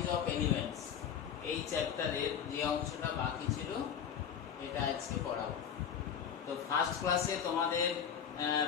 Properties of elements এই চ্যাপ্টারের যে অংশটা বাকি ছিল এটা আজকে পড়াবো। তো ফার্স্ট ক্লাসে তোমাদের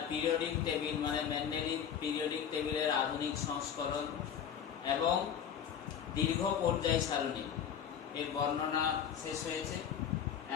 পিরিয়ডিক টেবিল মানে মেন্ডেলিভ পিরিয়ডিক টেবিলের আধুনিক সংস্করণ এবং দীর্ঘ পর্যায় সারণী এর বর্ণনা শেষ হয়েছে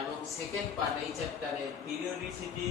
এবং সেকেন্ড পার্ট এই চ্যাপ্টারে periodicity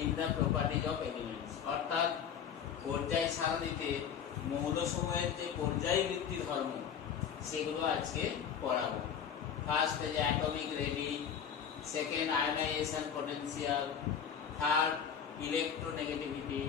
in the properties of elements অর্থাৎ পর্যায় সারণীতে মৌলসমূহের যে পর্যায়বৃত্তি ধর্ম সেগুলো আজকে পড়াবো। ফার্স্ট যে atomic radii, second ionization potential, third electronegativity,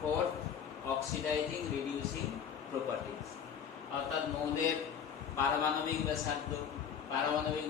fourth oxidizing reducing properties অর্থাৎ মৌলের পারমাণবিক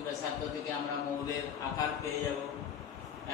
ব্যাসার্ধ থেকে আমরা মৌলের আকার পেয়ে যাব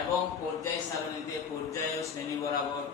এবং পর্যায় সারণীতে পর্যায় ও শ্রেণী বরাবর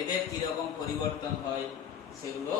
এদের কীরকম পরিবর্তন হয় সেগুলো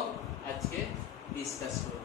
আজকে ডিসকাস করব।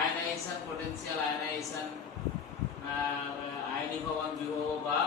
আয়োনাইজেশন পোটেনশিয়াল, আয়োনাইজেশন আয়নীভবন বিভব বা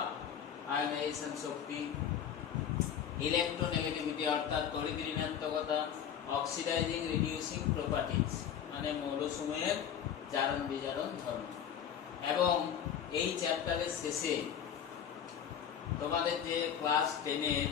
আয়োনাইজেশন শক্তি, ইলেকট্রোনেগেটিভিটি অর্থাৎ তড়িৎ ঋণাত্মকতা, অক্সিডাইজিং রিডিউসিং প্রপার্টিজ মানে মৌলসমূহের জারণ বিজারণ ধর্ম। এবং এই চ্যাপ্টারের শেষে তোমাদের যে ক্লাস 10-এর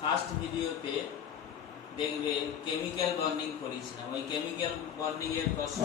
ফার্স্ট ভিডিওতে দেখবে কেমিক্যাল বন্ডিং করেছিলাম, ওই কেমিক্যাল বন্ডিং এর প্রশ্ন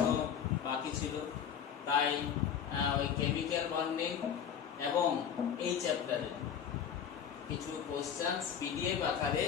বাকি ছিল, তাই ওই কেমিক্যাল বন্ডিং এবং এই চ্যাপ্টারে কিছু কোশ্চেন্স পিডিএফ আকারে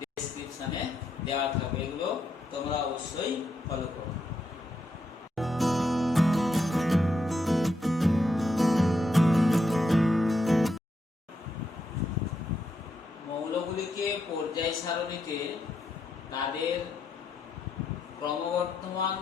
ডেসক্রিপশনে দেওয়া থাকবে, এগুলো তোমরা অবশ্যই ফলো করো। মৌলগুলিকে পর্যায় সারণীতে তাদের ক্রমবর্ধমান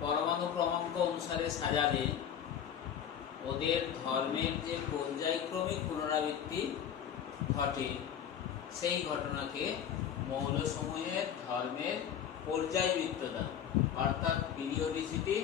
পরমাণু ক্রমাঙ্ক অনুসারে সাজালে ওদের ধর্মের যে পর্যায়ক্রমিক পুনরাবৃত্তি ঘটে সেই ঘটনাকে মৌলসমূহের ধর্মের পর্যায়বৃত্ততা অর্থাৎ পিরিয়ডিসিটি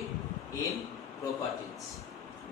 ইন প্রপার্টিজ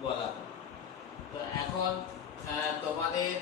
বলা হয়। তো এখন তোমাদের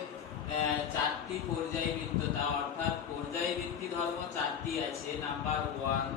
চারটি পর্যায়বৃত্ততা অর্থাৎ পর্যায়বৃত্তি ধর্ম চারটি আছে। নাম্বার 1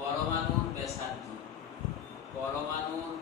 পরমাণুর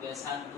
ব্যাসার্ধ,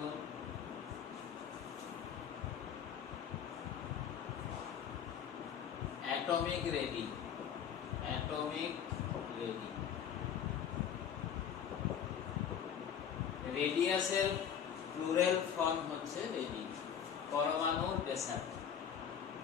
অ্যাটমিক রেডি, রেডিয়াসের প্লুরাল ফর্ম হচ্ছে রেডি, পরমাণুর ব্যাসার্ধ।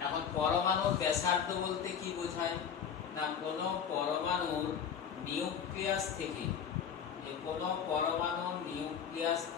এখন পরমাণুর ব্যাসার্ধ বলতে কি বোঝায় না, কোনো পরমাণুর নিউক্লিয়াস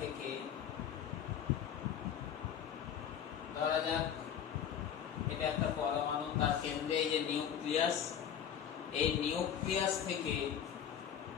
থেকে ধরা যাক এটা একটা পরমাণু, তার কেন্দ্রে এই যে নিউক্লিয়াস, এই নিউক্লিয়াস থেকে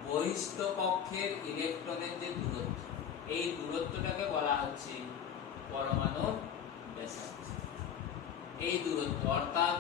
বহিস্থ কক্ষের ইলেকট্রনের যে দূরত্ব, এই দূরত্বটাকে বলা হচ্ছে পরমাণুর ব্যাসার্ধ। এই দূরত্ব অর্থাৎ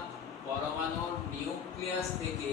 পরমাণুর নিউক্লিয়াস থেকে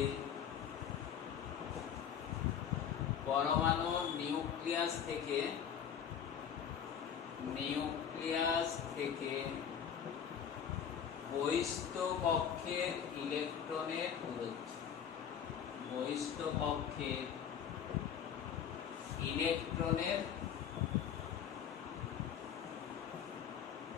বহিস্থ কক্ষের ইলেকট্রনের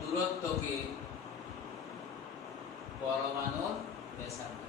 দূরত্বকে পরমাণুর ব্যাসার্ধ।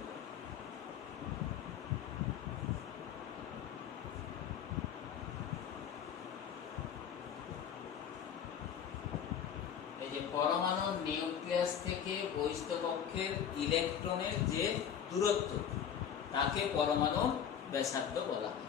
এই যে পরমাণুর নিউক্লিয়াস থেকে বহিস্থ কক্ষের ইলেকট্রনের যে দূরত্ব তাকে পরমাণুর ব্যাসার্ধ বলা হয়।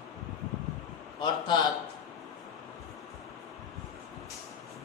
অর্থাৎ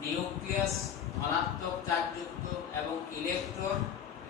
নিউক্লিয়াস ধনাত্মক চার্জযুক্ত এবং ইলেকট্রন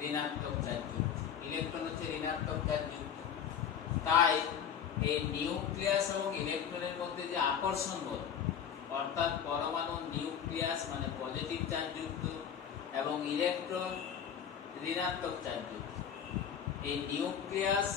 ঋণাত্মক চার্জযুক্ত, ইলেকট্রন হচ্ছে ঋণাত্মক চার্জযুক্ত। তাই এই নিউক্লিয়াস এবং ইলেকট্রনের মধ্যে যে আকর্ষণ বল অর্থাৎ পরমাণুর নিউক্লিয়াস মানে পজিটিভ চার্জযুক্ত এবং ইলেকট্রন ঋণাত্মক চার্জযুক্ত, এই নিউক্লিয়াস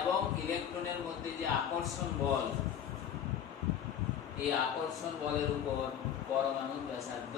এবং ইলেকট্রনের মধ্যে যে আকর্ষণ বল, এই আকর্ষণ বলের উপর পরমাণুর ব্যাসার্ধ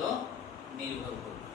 নির্ভর করবে।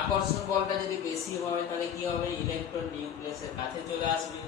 আকর্ষণ বলটা যদি বেশি হয় তাহলে কি হবে, ইলেকট্রন নিউক্লিয়াসের কাছে চলে আসবে,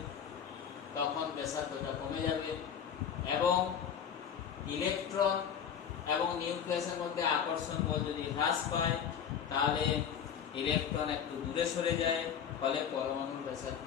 তখন ব্যাসার্ধটা কমে যাবে। এবং ইলেকট্রন এবং নিউক্লিয়াসের মধ্যে আকর্ষণ বল যদি হ্রাস পায় তাহলে ইলেকট্রন একটু দূরে সরে যায়, ফলে পরমাণুর ব্যাসার্ধ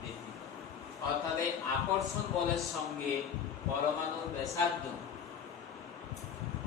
বৃদ্ধি পায়। অর্থাৎ এই আকর্ষণ বলের সঙ্গে পরমাণুর ব্যাসার্ধ,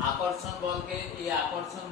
আকর্ষণ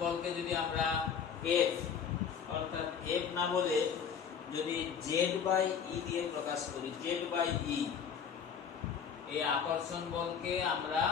বলকে যদি আমরা এফ অর্থাৎ এফ না বলে যদি জেড বাই ই দিয়ে প্রকাশ করি, জেড বাই ই, এই আকর্ষণ বলকে আমরা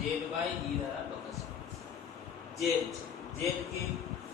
জেড বাই ই দ্বারা প্রকাশ করি। জেড জেড কি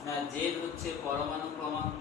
না, জেড হচ্ছে পরমাণু ক্রমাঙ্ক,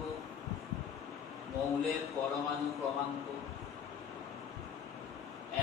মৌলের পরমাণু ক্রমাঙ্ক,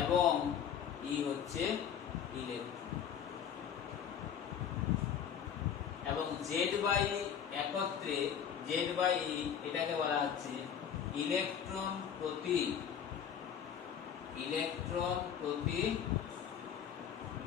এবং ই হচ্ছে ইলেকট্রন। এবং জেড বাই একত্রে জেড বাই ই এটাকে বলা হচ্ছে ইলেকট্রন প্রতি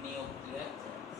নিউক্লিয়ার চার্জ,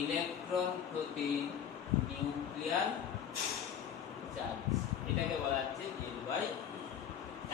ইলেকট্রন প্রতি নিউক্লিয়ার চার্জ, এটাকে বলা হচ্ছে জেড বাই ই।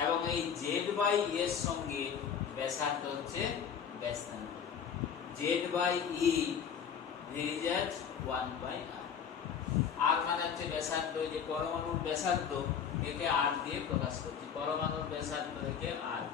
এবং এই জেড বাই এর সঙ্গে ব্যাসার্ধ হচ্ছে ব্যাসার্ধ, জেড বাই ই রিজাজ 1 বাই r। আর মানে হচ্ছে ব্যাসার্ধ, যে পরমাণুর ব্যাসার্ধ একে r দিয়ে প্রকাশ করছি, পরমাণুর ব্যাসার্ধ থেকে r,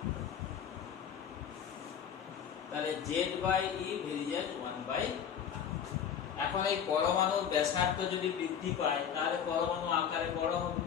তাহলে জেড বাই ই রিজাজ 1 বাই r। এখন এই পরমাণুর ব্যাসার্ধ যদি বৃদ্ধি পায় তাহলে পরমাণু আকারে বড় হবে,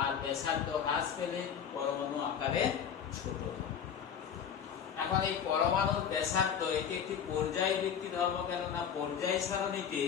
আর ব্যাসার্ধ হ্রাস পেলে পরমাণু আকারে ছোট হবে। এখন এই পরমাণুর ব্যাসার্ধ এটি একটি পর্যায় ভিত্তিক ধর্ম, কেননা পর্যায় সারণীতে,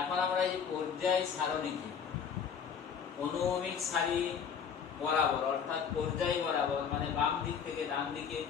এখন আমরা এই পর্যায় সারণীতে অনুভূমিক সারি বরাবর অর্থাৎ পর্যায় বরাবর মানে বাম দিক থেকে ডান দিকে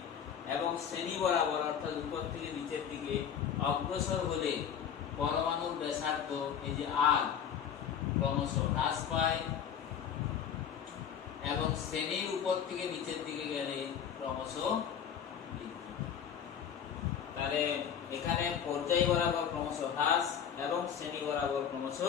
এবং শ্রেণী বরাবর অর্থাৎ উপর থেকে নিচের দিকে অগ্রসর হলে পরমাণুর ব্যাসার্ধ এই যে r ক্রমশ হ্রাস পায়, এবং শ্রেণীর উপর থেকে নিচের দিকে গেলে ক্রমশ বৃদ্ধি পায়। তাহলে এখানে পর্যায় বরাবর ক্রমশ হ্রাস এবং শ্রেণী বরাবর ক্রমশ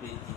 বৃদ্ধি।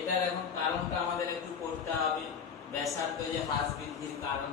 এটার এখন কারণটা আমাদের একটু পড়তে হবে, ব্যাসার্ধ যে হ্রাস বৃদ্ধির কারণ,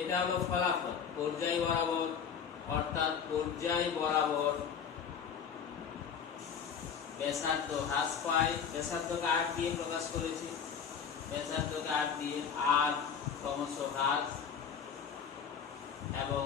এটা হলো ফলাফল পর্যায় বরাবর, অর্থাৎ পর্যায় বরাবর ব্যাসার্ধ হ্রাস পায়, ব্যাসার্ধকে r দিয়ে প্রকাশ করেছি, ব্যাসার্ধকে r দিয়ে r ক্রমশ হ্রাস, এবং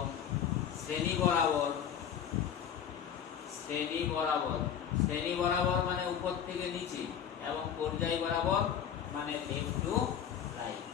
শ্রেণী বরাবর মানে উপর থেকে নিচে, এবং পর্যায় বরাবর মানে লেফট টু রাইট,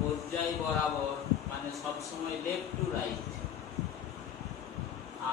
পর্যায় বরাবর মানে সবসময় লেফট টু রাইট,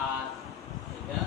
আর এটা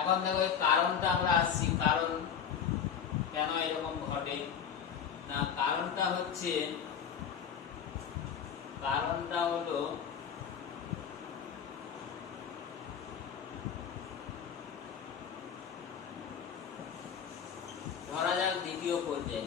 এখন দেখো এই কারণটা আমরা আসছি, কারণ কেন এরকম ঘটে না, কারণটা হলো ধরা যাক দ্বিতীয় পর্যায়,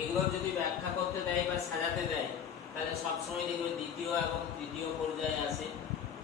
এগুলো যদি ব্যাখ্যা করতে দেয় বা সাজাতে দেয় তাহলে সবসময় দেখবে দ্বিতীয় এবং তৃতীয় পর্যায়ে আসে,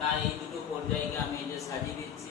তাই এই দুটো পর্যায়কে আমি এই যে সাজিয়ে দিচ্ছি।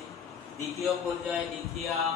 দ্বিতীয় পর্যায়ে lithium,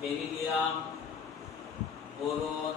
beryllium, boron,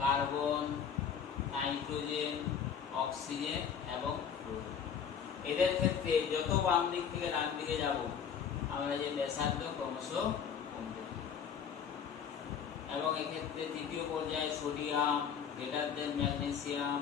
carbon, nitrogen, oxygen এবং ফ্লোরিন, এদের ক্ষেত্রে যত বাম দিক থেকে ডান দিকে যাব আমরা যে ব্যাসার্ধ ক্রমশ কমতে থাকবে। এবং এক্ষেত্রে তৃতীয় পর্যায়ে sodium greater than magnesium,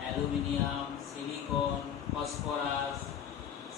aluminium, silicon, phosphorus,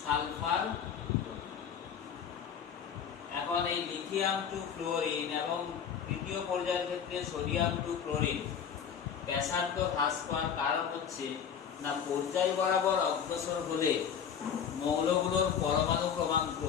sulphur. এখন এই লিথিয়াম টু ফ্লোরিন এবং তৃতীয় পর্যায়ের ক্ষেত্রে সোডিয়াম টু ক্লোরিন ব্যাসার্ধ হ্রাস পাওয়ার কারণ হচ্ছে না পর্যায় বরাবর অগ্রসর হলে মৌলগুলোর পরমাণু ক্রমাঙ্ক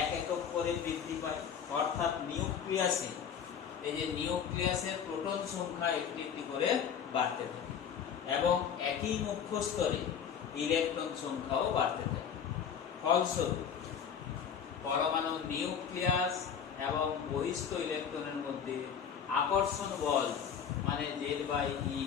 এক একক করে বৃদ্ধি পায়, অর্থাৎ নিউক্লিয়াসে এই যে নিউক্লিয়াসের প্রোটন সংখ্যা একটি একটি করে বাড়তে থাকে, এবং একই মুখ্য স্তরে ইলেকট্রন সংখ্যাও বাড়তে থাকে। ফলস্বরূপ পরমাণু নিউক্লিয়াস এবং বহিস্থ ইলেকট্রনের মধ্যে আকর্ষণ বল মানে জেড বাই ই,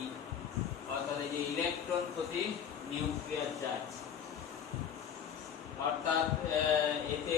অর্থাৎ এই যে ইলেকট্রন প্রতি নিউক্লিয়ার চার্জ, অর্থাৎ এতে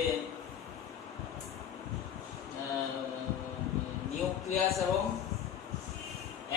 নিউক্লিয়াস এবং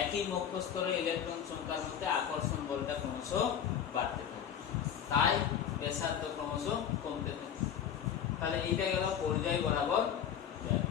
একই মুখ্য স্তরে ইলেকট্রন সংখ্যার মধ্যে আকর্ষণ বলটা ক্রমশ বাড়তে থাকে। ব্যাসার্ধ ক্রমশ কমতে থাকে। তাহলে এটা গেল পর্যায় বরাবর ব্যাস।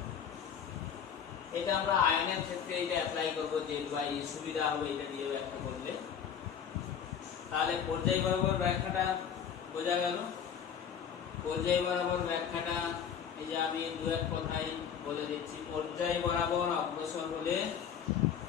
এটা আমরা আয়নের ক্ষেত্রে এটা অ্যাপ্লাই করব, যে বাই সুবিধা হবে এটা দিয়ে ব্যাখ্যা করলে। তাহলে পর্যায় বরাবর ব্যাখ্যাটা বোঝা গেল। পর্যায় বরাবর ব্যাখ্যাটা এই যে আমি দু এক কথাই বলে দিচ্ছি। পর্যায় বরাবর অগ্রসর হলে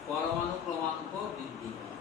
পরমাণু ক্রমাঙ্ক বৃদ্ধি পায়।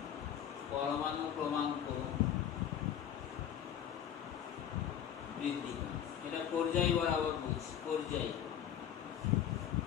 পরমাণু ক্রমাঙ্ক বৃদ্ধি পায়, এটা পর্যায় বরাবর বুঝছি। পর্যায়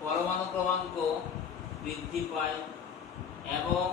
পরমাণু ক্রমাঙ্ক বৃদ্ধি পায় এবং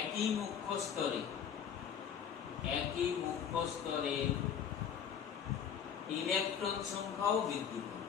একই মুখ্য স্তরে ইলেকট্রন সংখ্যাও বৃদ্ধি পায়।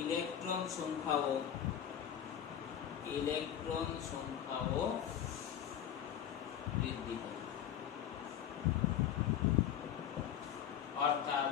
ইলেকট্রন সংখ্যাও বৃদ্ধি পায়। অর্থাৎ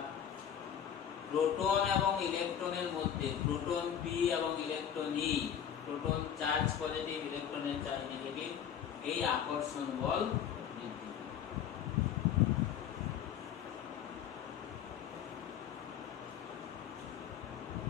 প্রোটন এবং ইলেকট্রনের মধ্যে, প্রোটন পি এবং ইলেকট্রন ই, প্রোটন চার্জ পজিটিভ, ইলেকট্রনের চার্জ নেগেটিভ, এই আকর্ষণ বল বৃদ্ধি পায়।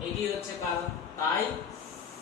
এটি হচ্ছে কারণ। তাই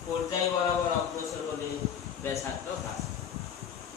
পর্যায় বরাবর অগ্রসর হলে ব্যাসার্ধ হ্রাস।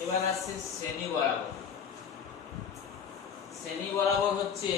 এবার আসছে শ্রেণী বরাবর। শ্রেণী বরাবর হচ্ছে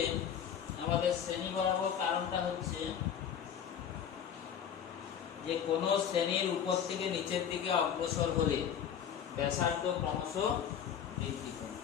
আমাদের শ্রেণী বরাবর কারণটা হচ্ছে যে কোন শ্রেণীর উপর থেকে নিচের দিকে অগ্রসর হলে ব্যাসার্ধ ক্রমশ বৃদ্ধি পায়।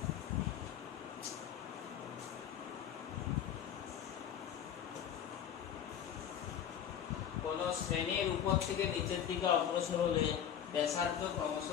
কোন শ্রেণীর উপর থেকে নিচের দিকে অগ্রসর হলে ব্যাসার্ধ ক্রমশ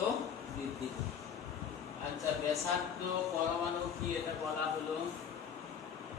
বৃদ্ধি পায়। আচ্ছা, ব্যাসার্ধ পরমাণু কি এটা বলা হলো,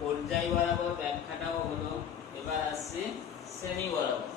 পর্যায় বরাবর ব্যাখ্যাটাও হলো। এবার আসছে শ্রেণী বরাবর।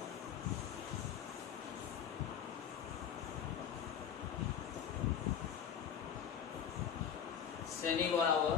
শ্রেণী বরাবর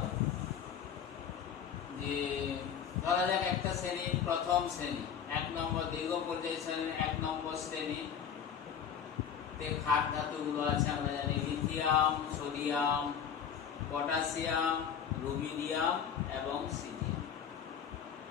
যে ধরা যাক একটা শ্রেণী, প্রথম শ্রেণী, 1 নম্বর দীর্ঘ পর্যায় শ্রেণীর 1 নম্বর শ্রেণী তে ক্ষার ধাতুগুলো আছে আমরা জানি, লিথিয়াম, সোডিয়াম, পটাশিয়াম, রুবিডিয়াম এবং সিজিয়াম।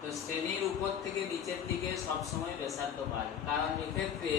তো শ্রেণীর উপর থেকে নিচের দিকে সবসময় ব্যাসার্ধ বাড়ে, কারণ এক্ষেত্রে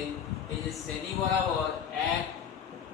এই যে শ্রেণী বরাবর এক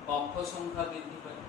কক্ষ সংখ্যা বৃদ্ধি পায়।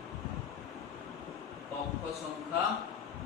কক্ষ সংখ্যা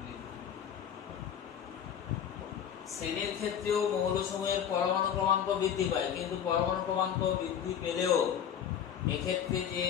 বৃদ্ধি। শ্রেণীর ক্ষেত্রেও মৌলসমূহের পরমাণু ক্রমাঙ্ক বৃদ্ধি পায়, কিন্তু পরমাণু ক্রমাঙ্ক বৃদ্ধি পেলেও এক্ষেত্রে যে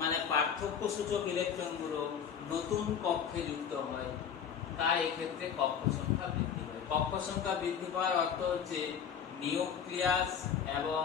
মানে পার্থক্য সূচক ইলেকট্রনগুলো নতুন কক্ষে যুক্ত হয়, তাই এক্ষেত্রে কক্ষ সংখ্যা বৃদ্ধি পায়। কক্ষ সংখ্যা বৃদ্ধি পাওয়ার অর্থ হচ্ছে নিউক্লিয়াস এবং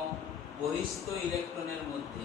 বহিস্থ ইলেকট্রনের মধ্যে,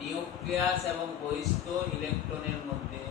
নিউক্লিয়াস এবং বহিস্থ ইলেকট্রনের মধ্যে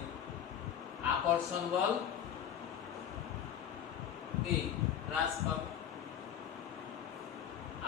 আকর্ষণ বল কি হ্রাস পাবে।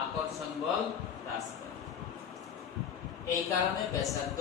আকর্ষণ বল হ্রাস পাবে, এই কারণে ব্যাসার্ধ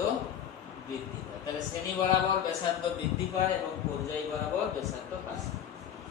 বৃদ্ধি পায়। তাহলে শ্রেণী বরাবর ব্যাসার্ধ বৃদ্ধি পায় এবং পর্যায় বরাবর ব্যাসার্ধ হ্রাস পায়।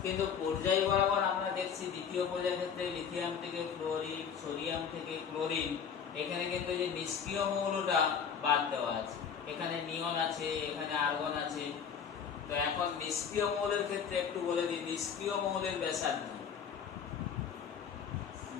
কিন্তু পর্যায় বরাবর আমরা দেখছি দ্বিতীয় পর্যায়ের ক্ষেত্রে লিথিয়াম থেকে ফ্লোরিন, সোডিয়াম থেকে ক্লোরিন, এখানে কিন্তু যে নিষ্ক্রিয় মৌলটা বাদ দেওয়া আছে, এখানে নিয়ন আছে, এখানে আর্গন আছে। তো এখন নিষ্ক্রিয় মৌলের ক্ষেত্রে একটু বলে দিই, নিষ্ক্রিয় মৌলের ব্যাসার্ধ,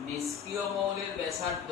নিষ্ক্রিয় মৌলের ব্যাসার্ধ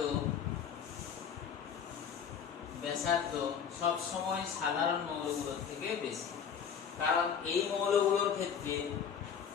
সব সময় সাধারণ মৌলগুলোর থেকে বেশি। কারণ এই মৌলগুলোর ক্ষেত্রে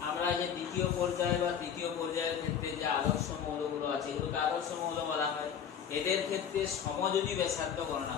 আমরা যে দ্বিতীয় পর্যায়ে বা তৃতীয় পর্যায়ের ক্ষেত্রে যে আদর্শ মৌলগুলো আছে, এগুলোকে আদর্শ মৌল বলা হয়। এদের ক্ষেত্রে সমযোজী ব্যাসার্ধ গণনা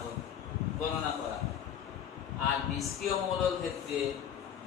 করা হয়। আর নিষ্ক্রিয় মৌলের ক্ষেত্রে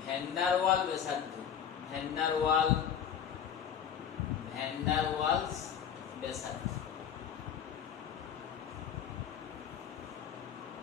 ভ্যান ডার ওয়াল ব্যাসার্ধ, ভ্যান ডার ওয়ালস ব্যাসার্ধ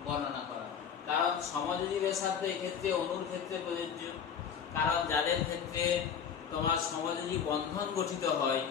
গণনা করা হয়। কারণ সমযোজী ব্যাসার্ধ এক্ষেত্রে অণুর ক্ষেত্রে প্রযোজ্য, কারণ যাদের ক্ষেত্রে তোমার সমযোজী বন্ধন গঠিত হয়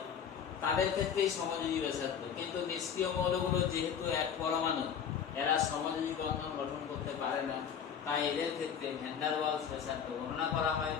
তাদের ক্ষেত্রেই সমযোজী ব্যাসার্ধ। কিন্তু নিষ্ক্রিয় মৌলগুলো যেহেতু এক পরমাণু, এরা সমযোজী বন্ধন গঠন করতে পারে না, তাই এদের ক্ষেত্রে ভ্যান ডার ওয়ালস ব্যাসার্ধ গণনা করা হয়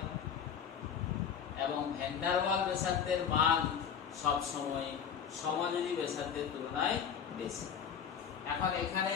এবং ভ্যান ডার ওয়াল ব্যাসার্ধের মান সব সময় সমযোজী ব্যাসার্ধের তুলনায় বেশি। এখন এখানে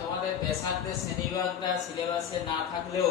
তোমাদের ব্যাসার্ধের শ্রেণীবিভাগটা সিলেবাসে না থাকলেও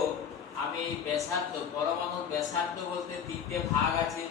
আমি ব্যাসার্ধ, পরমাণুর ব্যাসার্ধ বলতে তিনটে ভাগ আছে,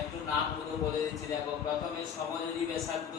একটু নামগুলো বলে দিচ্ছি। দেখো, প্রথমে সমযোজী ব্যাসার্ধ,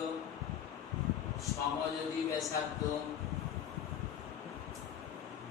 সমযোজী ব্যাসার্ধ,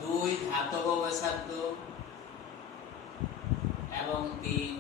2 ধাতব ব্যাসার্ধ এবং 3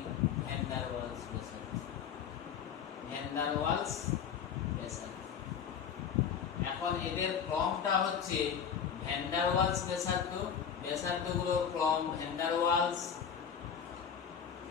ভ্যান ডার ওয়ালস ব্যাসার্ধ। ভ্যান ডার ওয়ালস ব্যাসার্ধ। এখন এদের ক্রমটা হচ্ছে ভ্যান ডার ওয়ালস ব্যাসার্ধ, ব্যাসার্ধগুলোর ক্রম van der Waals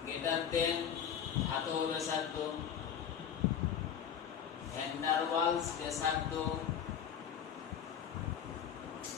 greater than ধাতব ব্যাসার্ধ, ভ্যান ডার ওয়ালস ব্যাসার্ধ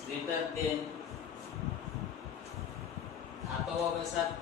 গ্রেটার দেন ধাতব ব্যাসার্ধ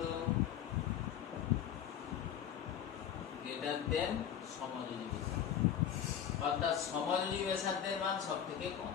গ্রেটার দেন সমযোজী ব্যাসার্ধ। অর্থাৎ সমযোজী ব্যাসার্ধের মান সব থেকে কম।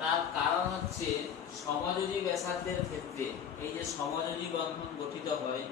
তার কারণ হচ্ছে সমযোজী ব্যাসার্ধের ক্ষেত্রে এই যে সমযোজী বন্ধন গঠিত হয়,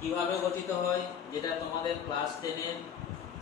কিভাবে গঠিত হয়, যেটা তোমাদের ক্লাস 10 এর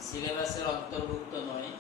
সিলেবাসের অন্তর্ভুক্ত নয়,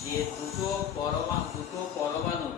যে দুটো পরমাণু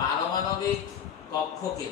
পারমাণবিক কক্ষকে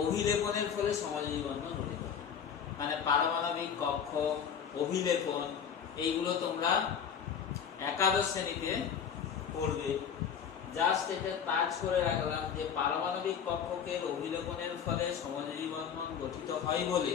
অভিলেপনের ফলে সমযোজী বন্ধন গঠিত হয়। মানে পারমাণবিক কক্ষ, অভিলেপন, এইগুলো তোমরা একাদশ শ্রেণীতে পড়বে। জাস্ট এটা টাচ করে রাখলাম যে পারমাণবিক কক্ষকে অভিলেপনের ফলে সমযোজী বন্ধন গঠিত হয় বলে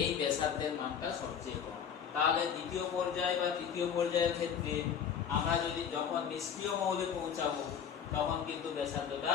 এই ব্যাসার্ধের মানটা সবচেয়ে কম। তাহলে দ্বিতীয় পর্যায় বা তৃতীয় পর্যায়ের ক্ষেত্রে আমরা যদি যখন নিষ্ক্রিয় মৌলে পৌঁছাবো তখন কিন্তু ব্যাসার্ধটা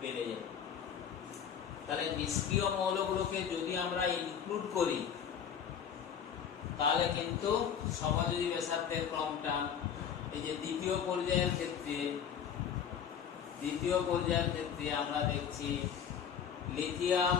বেড়ে যাবে। তাহলে নিষ্ক্রিয় মৌলগুলোকে যদি আমরা ইনক্লুড করি তাহলে কিন্তু সমযোজী ব্যাসার্ধের ক্রমটা এই যে দ্বিতীয় পর্যায়ের ক্ষেত্রে আমরা দেখছি lithium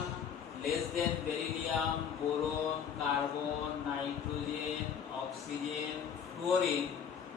less than beryllium, boron, carbon, nitrogen, oxygen, fluorine,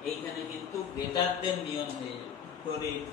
এইখানে কিন্তু গ্রেটার দেন নিয়ন হয়ে যাবে। Fluorine,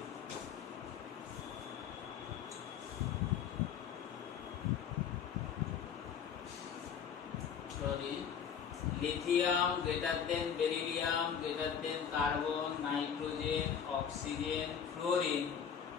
lithium greater than beryllium, greater than carbon, nitrogen, oxygen, fluorine,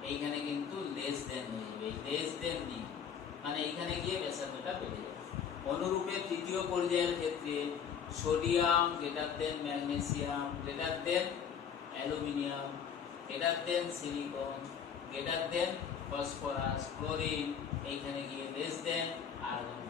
এইখানে কিন্তু লেস দেন হয়ে যাবে। লেস দেন নিয়ন মানে এইখানে গিয়ে ব্যাসার্ধটা বেড়ে যাবে। অনুরূপে তৃতীয় পর্যায়ের ক্ষেত্রে sodium greater than magnesium, greater than aluminium, greater than silicon, greater than phosphorus, chlorine, এইখানে গিয়ে লেস দেন আর্গন।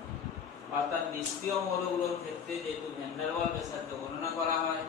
অর্থাৎ নিষ্ক্রিয় মৌলগুলোর ক্ষেত্রে যেহেতু ভ্যান ডার ওয়াল ব্যাসার্ধ গণনা করা হয়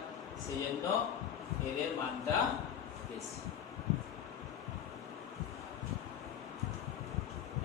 সেই জন্য এদের মানটা বেশি।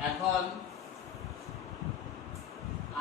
এখন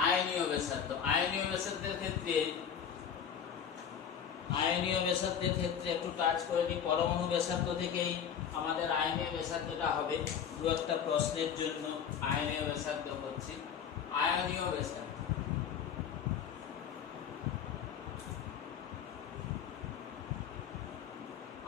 আয়নীয় ব্যাসার্ধ, আয়নীয় ব্যাসার্ধের ক্ষেত্রে একটু টাচ করে নিই। পরমাণু ব্যাসার্ধ থেকেই আমাদের আয়নীয় ব্যাসার্ধটা হবে। দু একটা প্রশ্নের জন্য আয়নীয় ব্যাসার্ধ হচ্ছে আয়নীয় ব্যাসার্ধ।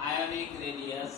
আয়নিক রেডিয়াস,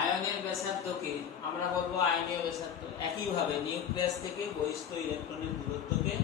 আয়নের ব্যাসার্ধকে আমরা বলবো আয়নীয় ব্যাসার্ধ। একইভাবে নিউক্লিয়াস থেকে বহিস্থ ইলেকট্রনের দূরত্বকে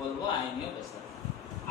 বলবো আয়নীয় ব্যাসার্ধ।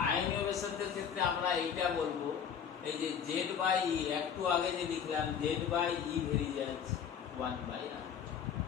আয়নীয় ব্যাসার্ধের ক্ষেত্রে আমরা এইটা বলবো, এই যে Z/E, একটু আগে যে লিখলাম Z/E ভেরিয়েন্স 1/r।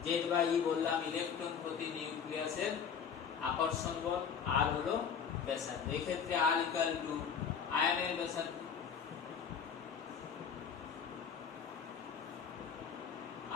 Z/E বললাম ইলেকট্রন প্রতি নিউক্লিয়াসের আকর্ষণ বল, আর হলো ব্যাসার্ধ। এই ক্ষেত্রে R ইকুয়াল টু আয়নের ব্যাসার্ধ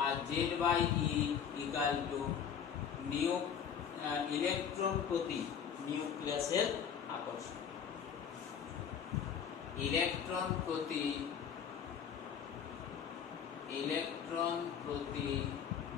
আর Z/E ইকুয়াল টু ইলেকট্রন প্রতি নিউক্লিয়াসের আকর্ষণ। ইলেকট্রন প্রতি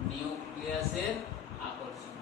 নিউক্লিয়াসের আকর্ষণ।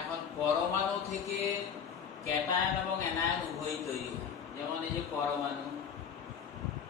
এখন পরমাণু থেকে ক্যাটায়ন এবং অ্যানায়ন উভয়ই তৈরি হয়। যেমন এই যে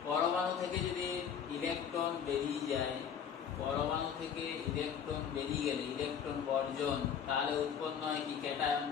পরমাণু থেকে যদি ইলেকট্রন বেরিয়ে যায়, পরমাণু থেকে ইলেকট্রন বেরিয়ে গেলে ইলেকট্রন বর্জন, তাহলে উৎপন্ন হয় কি ক্যাটায়ন।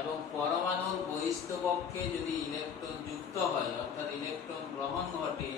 এবং পরমাণুর বহিস্থ কক্ষে যদি ইলেকট্রন যুক্ত হয় অর্থাৎ ইলেকট্রন গ্রহণ ঘটে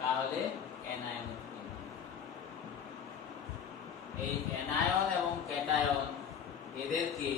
তাহলে অ্যানায়ন উৎপন্ন হয়। এই অ্যানায়ন এবং ক্যাটায়ন এদেরকে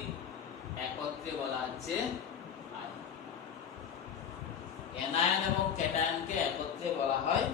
একত্রে বলা হচ্ছে আয়ন। অ্যানায়ন এবং ক্যাটায়নকে একত্রে বলা হয়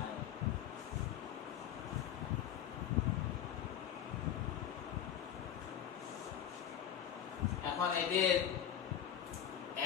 আয়ন। এখন এদের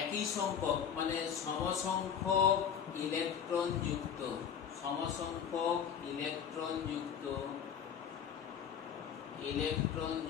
একই সংখ্যক মানে সমসংখ্যক ইলেকট্রন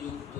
যুক্ত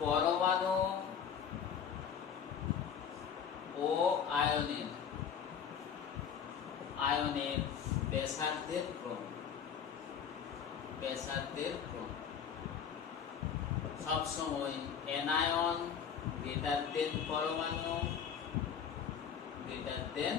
পরমাণু ও আয়নের ব্যাসার্ধের ক্রম সবসময় অ্যানায়ন গ্রেটার দেন পরমাণু গ্রেটার দেন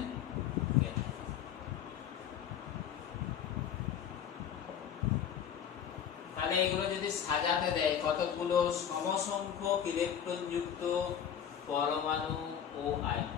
ক্যাটায়ন। তাহলে এগুলো যদি সাজাতে দেয় কতগুলো সমসংখ্যক ইলেকট্রন যুক্ত পরমাণু ও আয়ন,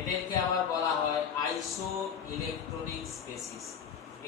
এদেরকে আবার বলা হয় আইসো ইলেকট্রনিক স্পেসিস।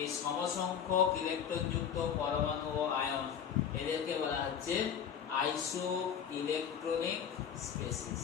এই সমসংখ্যক ইলেকট্রন যুক্ত পরমাণু ও আয়ন এদেরকে বলা হচ্ছে আইসো ইলেকট্রনিক স্পেসিস।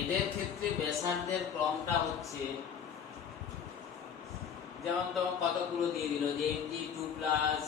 এদের ক্ষেত্রে ব্যাসার্ধের ক্রমটা হচ্ছে, যেমন তোমার কতগুলো দিয়ে দিল যে Mg2 plus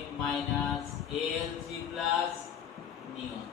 F minus Al3 plus neon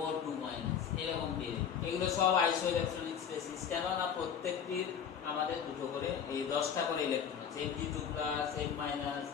O2 minus, এরকম দিয়ে দিল। এগুলো সব আইসো ইলেকট্রনিক স্পেসিস। কেন না প্রত্যেকটির আমাদের দুটো করে এই 10টা করে ইলেকট্রন আছে। Mg2 প্লাস F মাইনাস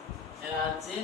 এরা হচ্ছে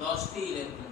10টি ইলেকট্রন।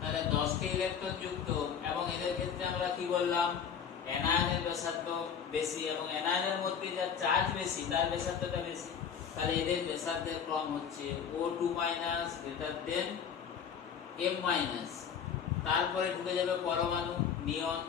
তাহলে 10টি ইলেকট্রন যুক্ত, এবং এদের ক্ষেত্রে আমরা কি বললাম, অ্যানায়নের ব্যাসার্ধ বেশি এবং অ্যানায়নের মধ্যে যার চার্জ বেশি তার ব্যাসার্ধটা বেশি। তাহলে এদের ব্যাসার্ধের ক্রম হচ্ছে O2 minus greater than M minus, তারপরে ঢুকে যাবে পরমাণু নিয়ন,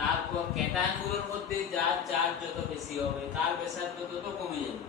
তারপর ক্যাটায়নগুলোর মধ্যে যার চার্জ যত বেশি হবে তার ব্যাসার্ধ তত কমে যাবে,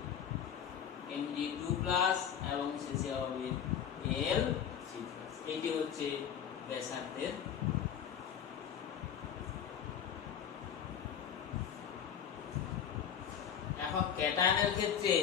Mg2 প্লাস এবং শেষে হবে Al3 প্লাস। এটি হচ্ছে ব্যাসার্ধের। এখন ক্যাটায়নের ক্ষেত্রে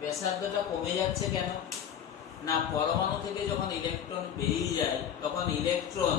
ব্যাসার্ধটা কমে যাচ্ছে কেন না, পরমাণু থেকে যখন ইলেকট্রন বেরিয়ে যায় তখন ইলেকট্রন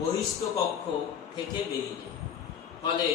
বহিস্থ কক্ষ থেকে বেরিয়ে যায়, ফলে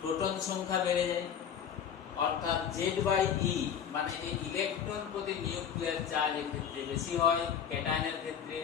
প্রোটন সংখ্যা বেড়ে যায়, অর্থাৎ Z/E মানে যে ইলেকট্রন প্রতি নিউক্লিয়ার চার্জ এর ক্ষেত্রে বেশি হয় ক্যাটায়নের ক্ষেত্রে,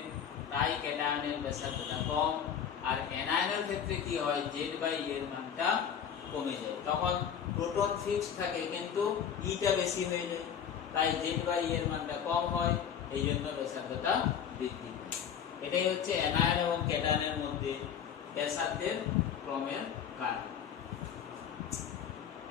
তাই ক্যাটায়নের ব্যাসার্ধটা কম। আর অ্যানায়নের ক্ষেত্রে কি হয়, Z/E এর মানটা কমে যায়, তখন প্রোটন ফিক্সড থাকে কিন্তু ইটা বেশি হয়ে যায়, তাই Z/E এর মানটা কম হয়, এই জন্য ব্যাসার্ধটা বৃদ্ধি পায়। এটাই হচ্ছে অ্যানায়ন এবং ক্যাটায়নের মধ্যে ব্যাসার্ধের ক্রমের কারণ।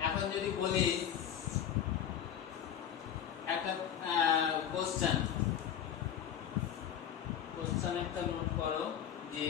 এখন যদি বলি একটা কোশ্চেন একটা নোট করো, যে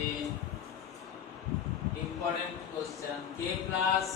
ইম্পর্টেন্ট কোশ্চেন, K প্লাস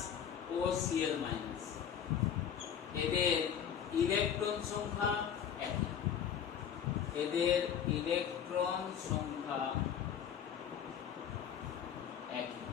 ও Cl মাইনাস এদের ইলেকট্রন সংখ্যা একই,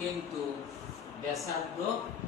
কিন্তু ব্যাসার্ধ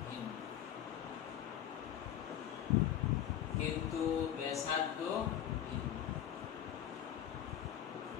ভিন্ন,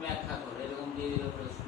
ব্যাখ্যা করে এরকম দিয়ে দিল প্রশ্ন।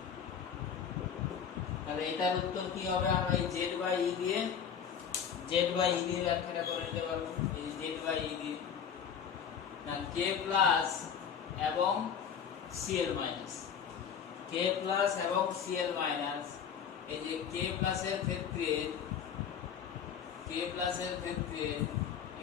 তাহলে এটার উত্তর কি হবে, আমরা এই Z/E দিয়ে ব্যাখ্যাটা করে নিতে পারবো। এই Z/E দিয়ে না K প্লাস এবং Cl মাইনাস, এই যে K প্লাসের ক্ষেত্রে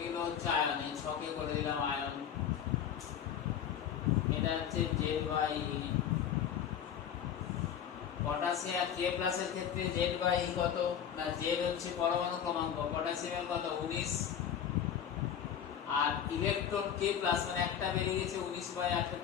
এগুলো হচ্ছে আয়ন, এই ছকে করে দিলাম আয়ন, এটা হচ্ছে Z/E। পটাশিয়াম K প্লাসের ক্ষেত্রে Z/E কত না, Z হচ্ছে পরমাণু ক্রমাঙ্ক, পটাশিয়ামের কত 19, আর ইলেকট্রন K প্লাস মানে একটা বেরিয়ে গেছে 19/18,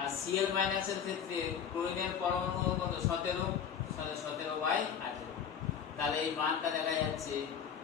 আর Cl মাইনাস এর ক্ষেত্রে ক্লোরিনের পরমাণু কত 17/18। তাহলে এই মানটা দেখা যাচ্ছে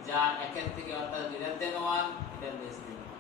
যা একের থেকে অর্থাৎ গ্রেটার দেন 1, এটা লেস দেন 1,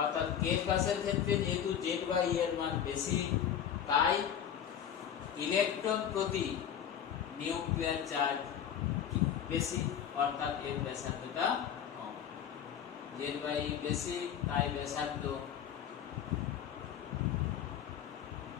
অর্থাৎ K প্লাসের ক্ষেত্রে যেহেতু Z/E এর মান বেশি, তাই ইলেকট্রন প্রতি নিউক্লিয়ার চার্জ বেশি, অর্থাৎ এর ব্যাসার্ধটা কম। জেড বাই বেশি, তাই ব্যাসার্ধ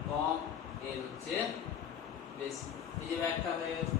কম, এর হচ্ছে বেশি। এই যে ব্যাখ্যা হয়ে গেল।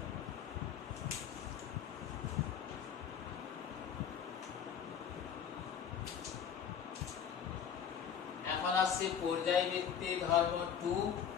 এখন আসছে পর্যায়বৃত্তি ধর্ম 2,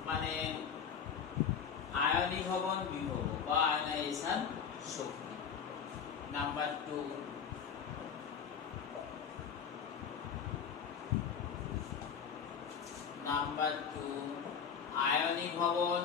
মানে আয়নীভবন বিভব বা আয়নাইজেশন শক্তি। নাম্বার 2, আয়নীভবন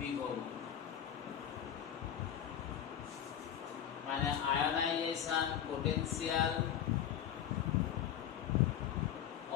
বিভব, মানে আয়নাইজেশন পোটেনশিয়াল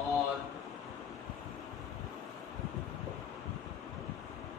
और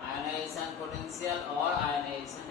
आयनाइजेशन पोटेंशियल और आयनाइजेशन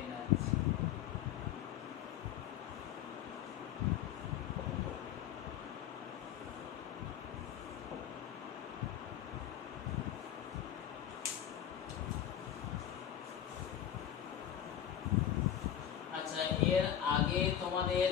एनर्जी। আচ্ছা, এর আগে তোমাদের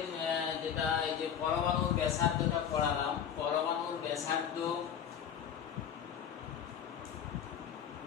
যেটা এই যে পরমাণুর ব্যাসার্ধটা পড়ালাম, পরমাণুর ব্যাসার্ধ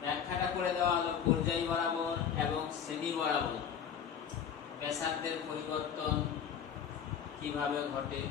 ব্যাখ্যাটা করে দেওয়া হলো পর্যায় বরাবর এবং শ্রেণী বরাবর ব্যাসার্ধের পরিবর্তন কিভাবে ঘটে।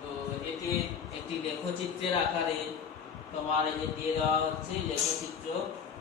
তো এটি একটি লেখচিত্রের আকারে তোমার এই যে দিয়ে দেওয়া হচ্ছে লেখচিত্র,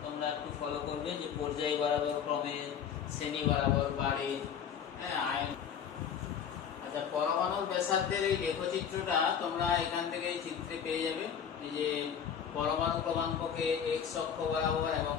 তোমরা একটু ফলো করবে যে পর্যায় বরাবর ক্রমে শ্রেণী বরাবর বাড়ে। হ্যাঁ, আচ্ছা, পরমাণুর ব্যাসার্ধের এই লেখচিত্রটা তোমরা এখান থেকে এই চিত্রে পেয়ে যাবে। এই যে পরমাণু ক্রমাঙ্ককে এক্স অক্ষ বরাবর এবং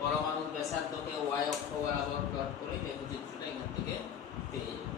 পরমাণুর ব্যাসার্ধকে ওয়াই অক্ষ বরাবর প্লট করে লেখচিত্রটা এখান থেকে পেয়ে যাবে।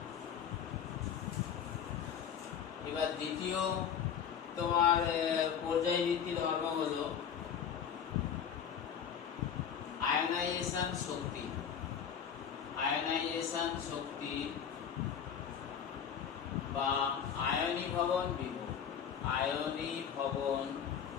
এবার দ্বিতীয় তোমার পর্যায়বৃত্তি ধর্ম হলো আয়নাইজেশন শক্তি। আয়নাইজেশন শক্তি বা আয়নীভবন বিভব। আয়নীভবন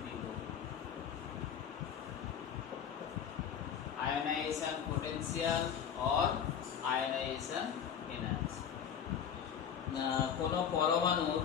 বিভব, আয়নাইজেশন পোটেনশিয়াল और আয়নাইজেশন এনার্জি। কোন পরমাণুর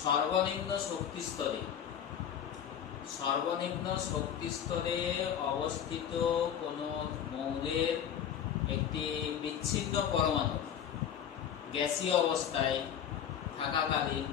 সর্বনিম্ন শক্তি স্তরে অবস্থিত কোন মৌলের একটি বিচ্ছিন্ন পরমাণু গ্যাসীয় অবস্থায় থাকাকালীন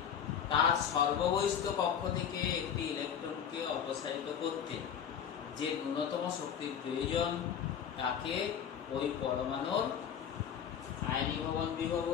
তার সর্ববহিস্থ কক্ষ থেকে একটি ইলেকট্রনকে অপসারিত করতে যে ন্যূনতম শক্তির প্রয়োজন তাকে ওই পরমাণুর আয়নীভবন বিভব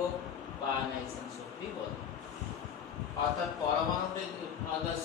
বা আয়নাইজেশন শক্তি বলে। অর্থাৎ পরমাণুতে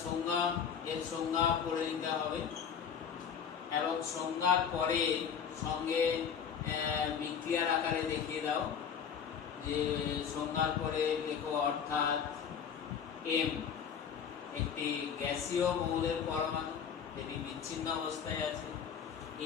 সংজ্ঞা, এর সংজ্ঞা পড়ে নিতে হবে এবং সংজ্ঞার পরে সঙ্গে বিক্রিয়ার আকারে দেখিয়ে দাও যে সংজ্ঞার পরে লেখো, অর্থাৎ এম একটি গ্যাসীয় মৌলের পরমাণু যেটি বিচ্ছিন্ন অবস্থায় আছে,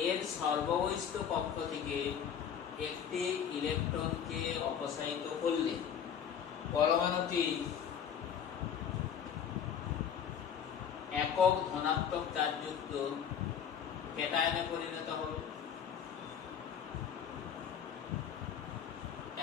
এর সর্ববহিস্থ কক্ষ থেকে একটি ইলেকট্রনকে অপসারিত করলে পরমাণুটি একক ধনাত্মক চার্জযুক্ত ক্যাটায়নে পরিণত হবে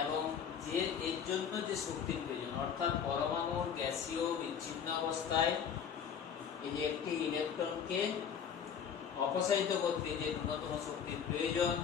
এবং যে এর জন্য যে শক্তির প্রয়োজন, অর্থাৎ পরমাণুর গ্যাসীয় বিচ্ছিন্ন অবস্থায় এই যে একটি ইলেকট্রনকে অপসারিত করতে যে ন্যূনতম শক্তির প্রয়োজন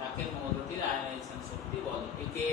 তাকে মৌলটির আয়নাইজেশন শক্তি বলে। একে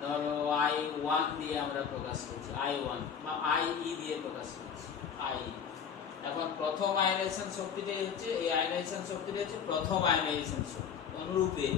ধরো I1 দিয়ে আমরা প্রকাশ করছি, I1 বা IE দিয়ে প্রকাশ করছি, IE। এখন প্রথম আয়নাইজেশন শক্তিটা হচ্ছে, এই আয়নাইজেশন শক্তিটা হচ্ছে প্রথম আয়নাইজেশন শক্তি। অনুরূপে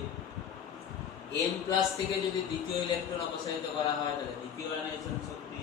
N+ থেকে যদি দ্বিতীয় ইলেকট্রন অপসারিত করা হয় তাহলে দ্বিতীয় আয়নাইজেশন শক্তি,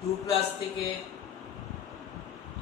2+ থেকে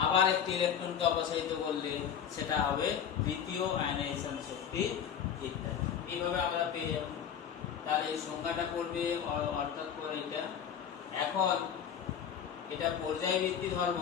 আবার একটি ইলেকট্রনকে অপসারিত করলে সেটা হবে তৃতীয় আয়নাইজেশন শক্তি, ইত্যাদি। এইভাবে আমরা পেয়ে যাব। তাহলে এই সংজ্ঞাটা পড়বে, অর্থাৎ করে এটা। এখন এটা পর্যায়বৃত্তি ধর্ম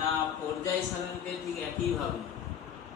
না পর্যায় সারণীতে ঠিক একইভাবে,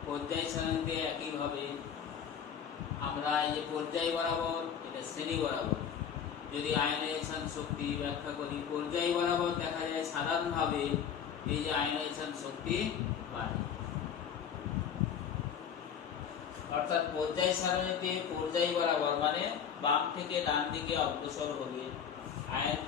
পর্যায় সারণীতে একইভাবে আমরা এই যে পর্যায় বরাবর, এটা শ্রেণী বরাবর যদি আয়নাইজেশন শক্তি ব্যাখ্যা করি, পর্যায় বরাবর দেখা যায় সাধারণভাবে এই যে আয়নাইজেশন শক্তি বাড়ে। অর্থাৎ পর্যায় সারণীতে পর্যায় বরাবর মানে বাম থেকে ডান দিকে অগ্রসর হবে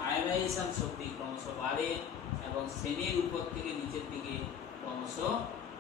আয়নাইজেশন শক্তি ক্রমশ বাড়ে এবং শ্রেণীর উপর থেকে নিচের দিকে ক্রমশ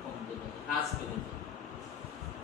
কমতে থাকে, হ্রাস পেতে থাকে।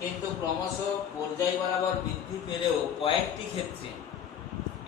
কিন্তু ক্রমশ পর্যায় বরাবর বৃদ্ধি পেলেও কয়েকটি ক্ষেত্রে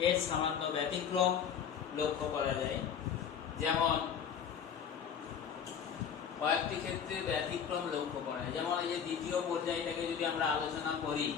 এর সামান্য ব্যতিক্রম লক্ষ্য করা যায়। যেমন কয়েকটি ক্ষেত্রে ব্যতিক্রম লক্ষ্য করা যায়, যেমন এই যে দ্বিতীয় পর্যায়টাকে যদি আমরা আলোচনা করি,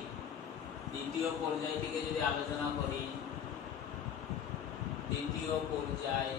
দ্বিতীয় পর্যায়টিকে যদি আলোচনা করি, দ্বিতীয় পর্যায়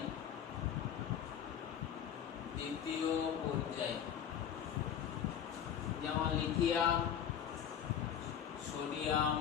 যেমন লিথিয়াম, সোডিয়াম,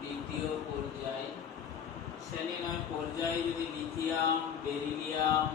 দ্বিতীয় পর্যায় শ্রেণী নয় পর্যায়ে যদি lithium, beryllium,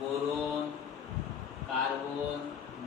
boron, carbon,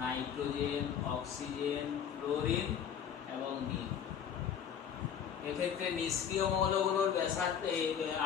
nitrogen, oxygen, fluorine এবং নীল। এক্ষেত্রে নিষ্ক্রিয় মৌলগুলোর ব্যাসার্ধ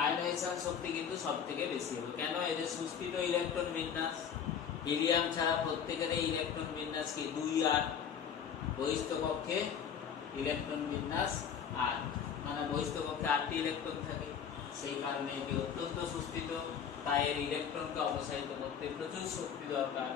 আয়নাইজেশন শক্তি কিন্তু সব থেকে বেশি হবে। কেন? এদের সুস্থিত ইলেকট্রন বিন্যাস, হিলিয়াম ছাড়া প্রত্যেকের ইলেকট্রন বিন্যাস কি 2-8, বহিস্থ কক্ষে ইলেকট্রন বিন্যাস 8, মানে বহিস্থ কক্ষে 8টি ইলেকট্রন থাকে। সেই কারণে এটি অত্যন্ত সুস্থিত, তাই এর ইলেকট্রনকে অপসারিত করতে প্রচুর শক্তি দরকার।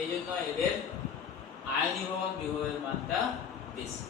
এই জন্য এদের আয়নীভবন বিভবের মানটা বেশি।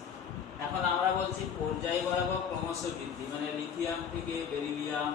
এখন আমরা বলছি পর্যায় বরাবর ক্রমশ বৃদ্ধি, মানে লিথিয়াম থেকে বেরিলিয়াম,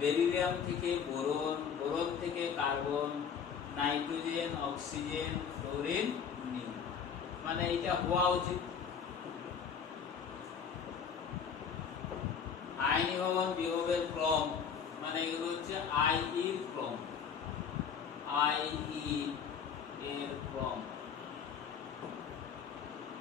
বেরিলিয়াম থেকে বোরন, বোরন থেকে কার্বন, নাইট্রোজেন, অক্সিজেন, ফ্লোরিন, নীল, মানে এটা হওয়া উচিত। আয়নীভবন বিভবের ক্রম মানে এগুলো হচ্ছে আইই এর ক্রম, আইই এর ক্রম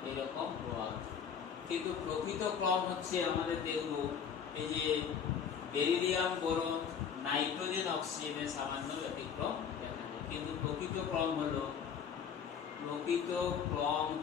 এরকম হওয়া উচিত। কিন্তু প্রকৃত ক্রম হচ্ছে আমাদের দেখব এই যে বেরিলিয়াম, বোরন, নাইট্রোজেন, অক্সিজেনের সামান্য ব্যতিক্রম দেখা যায়। কিন্তু প্রকৃত ক্রম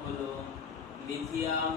হলো lithium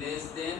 less than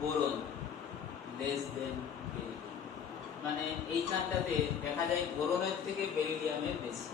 boron less than beryllium, মানে এইখানটাতে দেখা যায় বোরনের থেকে বেরিলিয়ামের বেশি,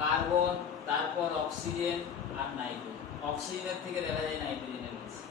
কার্বন, তারপর অক্সিজেন আর নাইট্রোজেন, অক্সিজেনের থেকে দেখা যায় নাইট্রোজেনের বেশি,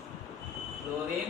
ফ্লোরিন।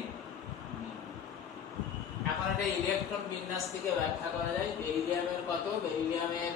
এখন এটা ইলেকট্রন বিন্যাস থেকে ব্যাখ্যা করা যায়। বেরিলিয়ামের কত? বেরিলিয়ামের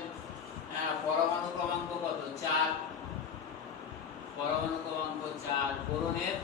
পরমাণু ক্রমাঙ্ক কত? 4, পরমাণু ক্রমাঙ্ক 4, বোরনের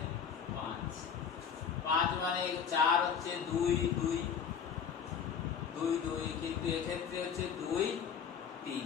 5, মানে 4 হচ্ছে 2, কিন্তু এক্ষেত্রে হচ্ছে 2, 3।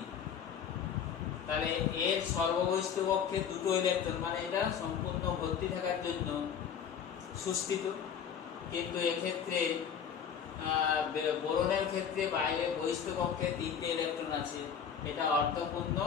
তাহলে এর সর্ববহিস্থ কক্ষে দুটো ইলেকট্রন, মানে এটা সম্পূর্ণ ভর্তি থাকার জন্য সুস্থিত। কিন্তু এক্ষেত্রে বোরনের ক্ষেত্রে বাইরে বহিস্থ কক্ষে 3টে ইলেকট্রন আছে, এটা অর্ধপূর্ণ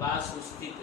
বা সুস্থিত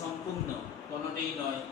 সম্পূর্ণ কোনোটাই নয়।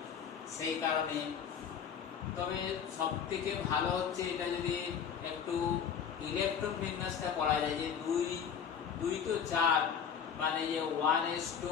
সেই কারণে তবে সব থেকে ভালো হচ্ছে এটা যদি একটু ইলেকট্রন বিন্যাসটা করা যায়, যে 2 তো 4, মানে যে 1s2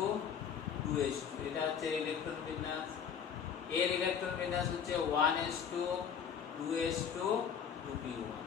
2s2, এটা হচ্ছে ইলেকট্রন বিন্যাস। এর ইলেকট্রন বিন্যাস হচ্ছে 1s2 2s2 2p1,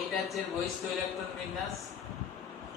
এটা হচ্ছে বহিস্থ ইলেকট্রন বিন্যাস।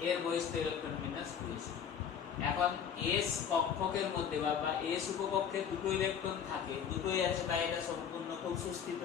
এর বহিস্থ ইলেকট্রন বিন্যাস 2s2। এখন s কক্ষকের মধ্যে বা s উপকক্ষে দুটো ইলেকট্রন থাকে, দুটোই আছে, তাই এটা সম্পূর্ণ খুব সুস্থিত।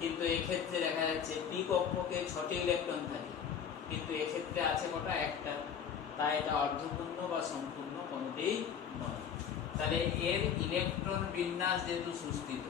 কিন্তু এক্ষেত্রে দেখা যাচ্ছে p কক্ষকে 6টি ইলেকট্রন থাকে, কিন্তু এক্ষেত্রে আছে কটা? একটা, তাই এটা অর্ধপূর্ণ বা সম্পূর্ণ কোনোটাই নয়। তাহলে এর ইলেকট্রন বিন্যাস যেহেতু সুস্থিত,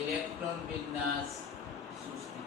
ইলেকট্রন বিন্যাস সুস্থিত,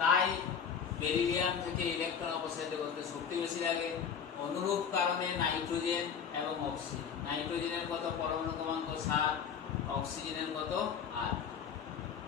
তাই বেরিলিয়াম থেকে ইলেকট্রন অপসারিত করতে শক্তি বেশি লাগে। অনুরূপ কারণে নাইট্রোজেন এবং অক্সিজেন, নাইট্রোজেনের কত? পরমাণু ক্রমাঙ্ক 7, অক্সিজেনের কত? 8।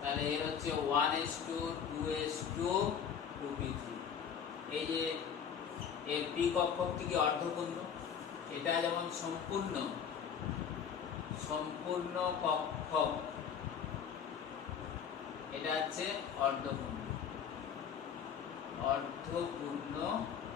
তাহলে এর হচ্ছে 1s2 2s2 2p3। এই যে এর পি কক্ষকটি কি অর্ধপূর্ণ, এটা যেমন সম্পূর্ণ কক্ষক, এটা হচ্ছে অর্ধপূর্ণ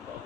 কক্ষক।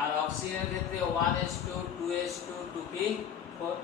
আর অক্সিজেনের ক্ষেত্রে 1s2 2s2 2p4,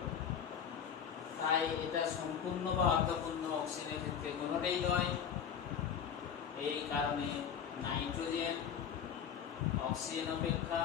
তাই এটা সম্পূর্ণ বা অর্ধপূর্ণ। অক্সিজেনের ক্ষেত্রে কোনোটাই নয়। এই কারণে নাইট্রোজেন অক্সিজেন অপেক্ষা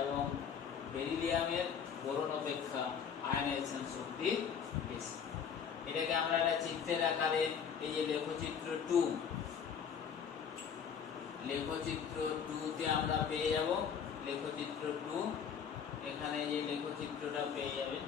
এবং বেরিলিয়ামের বোরন অপেক্ষা আয়নাইজেশন শক্তি বেশি। এটাকে আমরা একটা চিত্রের আকারে এই যে লেখচিত্র 2, লেখচিত্র 2 তে আমরা পেয়ে যাব। লেখচিত্র 2 এখানে যে লেখচিত্রটা পেয়ে যাবে,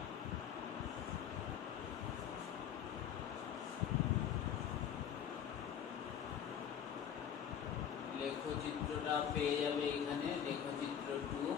লেখচিত্রটা পেয়ে যাবে এখানে। লেখচিত্র 2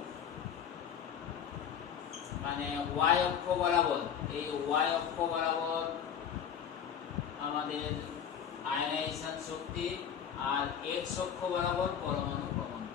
মানে y অক্ষ বরাবর, এই y অক্ষ বরাবর আমাদের আয়নাইজেশন শক্তি আর x অক্ষ বরাবর পরমাণু ক্রমাঙ্ক।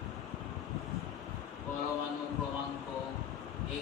পরমাণু ক্রমাঙ্ক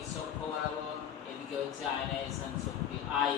x অক্ষ বরাবর, এদিকে হচ্ছে আয়নাইজেশন শক্তি I।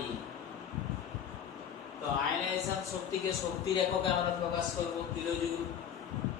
তো আয়নাইজেশন শক্তিকে শক্তির এককে আমরা প্রকাশ করব কিলোজুল,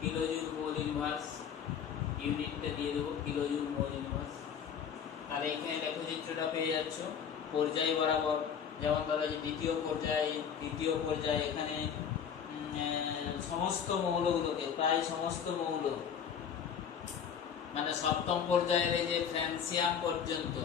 কিলোজুল মোল ইনভার্স, ইউনিটটা দিয়ে দেবো কিলোজুল মোল ইনভার্স। তাহলে এখানে লেখচিত্রটা পেয়ে যাচ্ছ পর্যায় বরাবর। যেমন ধরো যে দ্বিতীয় পর্যায়ে এখানে সমস্ত মৌলগুলোকে, প্রায় সমস্ত মৌল মানে সপ্তম পর্যায়ের এই যে ফ্রান্সিয়াম পর্যন্ত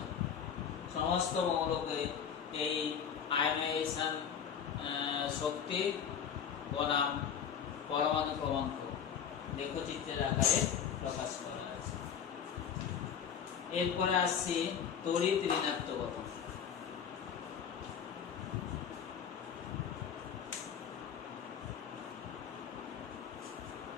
সমস্ত মৌলকে এই আয়নাইজেশন শক্তি বনাম পরমাণু ক্রমাঙ্ক লেখচিত্রের আকারে প্রকাশ করা আছে। এরপরে আসছি তড়িৎ ঋণাত্মকতা।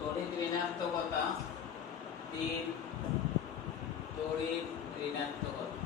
তড়িৎ ঋণাত্মকতা 3, তড়িৎ ঋণাত্মকতা।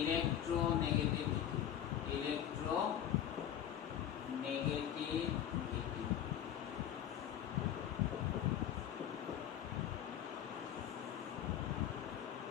Electronegativity, electronegativity.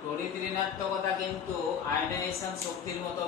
তড়িৎ ঋণাত্মকতা কিন্তু আয়নাইজেশন শক্তির মতো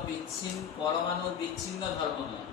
পরমাণুর বিচ্ছিন্ন ধর্ম নয়।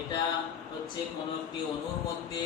এটা হচ্ছে কোনো একটি অণুর মধ্যে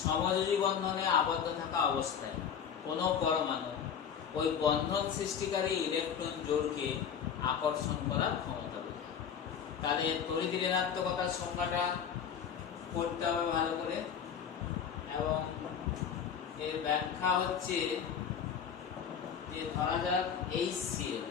সমযোজী বন্ধনে আবদ্ধ থাকা অবস্থায় কোনো পরমাণু ওই বন্ধন সৃষ্টিকারী ইলেকট্রন জোড়কে আকর্ষণ করার ক্ষমতা বোঝায়। তাহলে তড়িৎ ঋণাত্মকতার সংজ্ঞাটা পড়তে হবে ভালো করে, এবং এর ব্যাখ্যা হচ্ছে যে ধরা যাক HCl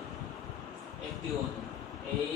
একটি অণু,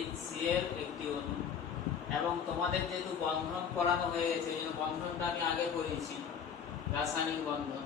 HCl একটি অণু, এবং তোমাদের যেহেতু বন্ধন করানো হয়ে গেছে, এই জন্য বন্ধনটা আমি আগে করেছি রাসায়নিক বন্ধন,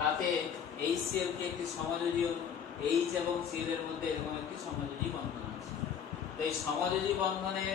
তাতে HCl কে একটি সমযোজী অণু, H এবং Cl এর মধ্যে এরকম একটি সমযোজী বন্ধন আছে। তো এই সমযোজী বন্ধনে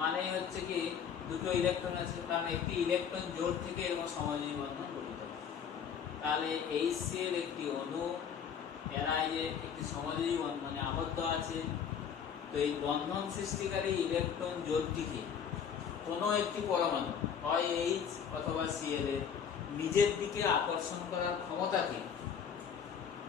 মানে হচ্ছে কি দুটো ইলেকট্রন আছে, কারণ একটি ইলেকট্রন জোড় থেকে এরকম সমযোজী বন্ধন গঠিত। তাহলে HCl একটি অণু, এরা একটি সমযোজী বন্ধনে আবদ্ধ আছে। তো এই বন্ধন সৃষ্টিকারী ইলেকট্রন জোড়টিকে কোনো একটি পরমাণু হয় H অথবা Cl এর নিজের দিকে আকর্ষণ করার ক্ষমতাকে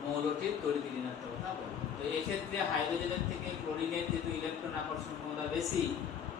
মৌলটির তড়িৎ ঋণাত্মকতা বলে। তো এক্ষেত্রে হাইড্রোজেনের থেকে ক্লোরিনের যেহেতু ইলেকট্রন আকর্ষণ ক্ষমতা বেশি,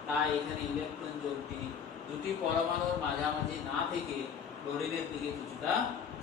তাই এখানে ইলেকট্রন জোড়টি দুটি পরমাণুর মাঝামাঝি না থেকে ক্লোরিনের দিকে কিছুটা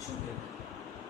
ঝুঁকে থাকে।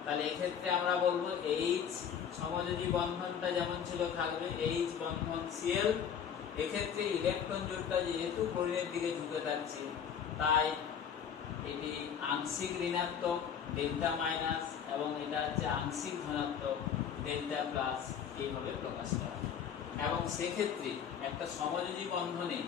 তাহলে এক্ষেত্রে আমরা বলবো H সমযোজী বন্ধনটা যেমন ছিল থাকবে, H বন্ধন Cl। এক্ষেত্রে ইলেকট্রন জোড়টা যেহেতু ক্লোরিনের দিকে ঝুঁকে থাকছে, তাই এটি আংশিক ঋণাত্মক ডেল্টা মাইনাস এবং এটা হচ্ছে আংশিক ধনাত্মক ডেল্টা প্লাস, এইভাবে প্রকাশ করা। এবং সেক্ষেত্রে একটা সমযোজী বন্ধনে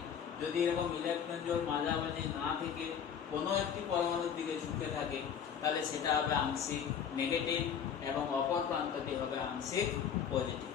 যদি এরকম ইলেকট্রন জোড় মাঝামাঝি না থেকে কোনো একটি পরমাণুর দিকে ঝুঁকে থাকে, তাহলে সেটা হবে আংশিক নেগেটিভ এবং অপর প্রান্তটি হবে আংশিক পজিটিভ।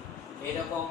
এরকম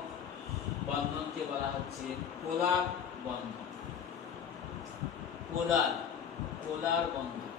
বন্ধনকে বলা হচ্ছে পোলার বন্ধন। পোলার বন্ধন,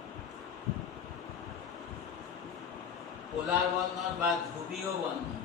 পোলার বন্ধন বা ধ্রুবীয় বন্ধন,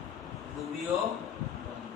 ধ্রুবীয় বন্ধন।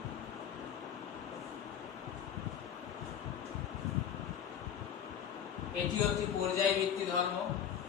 এটিও একটি পর্যায়ভিত্তিক ধর্ম।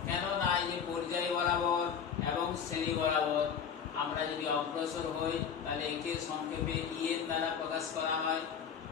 কেননা এই যে পর্যায় বরাবর এবং শ্রেণী বরাবর আমরা যদি অগ্রসর হই তাহলে একে সংক্ষেপে এর দ্বারা প্রকাশ করা হয়।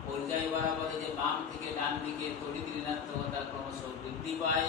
পর্যায় বরাবর যে বাম থেকে ডান দিকে তড়িৎ ঋণাত্মকতা ক্রমশ বৃদ্ধি পায়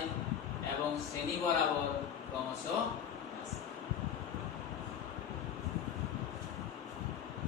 এবং শ্রেণী বরাবর ক্রমশ হ্রাস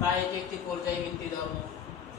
পায়। তাই এটি একটি পর্যায়ভিত্তিক ধর্ম।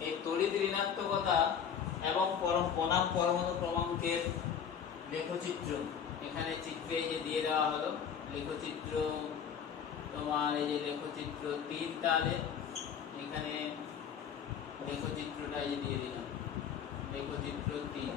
এই তড়িৎ ঋণাত্মকতা এবং বনাম পরমাণু ক্রমাঙ্কের লেখচিত্র এখানে চিত্রে এই যে দিয়ে দেওয়া হলো। লেখচিত্র তোমার এই যে লেখচিত্র 3 তালে এখানে লেখচিত্রটা এই যে দিয়ে দিলাম, লেখচিত্র 3।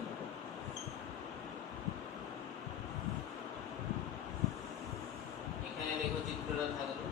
এখানে লেখচিত্রটা থাকলো।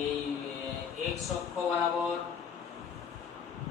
এই x অক্ষ বরাবর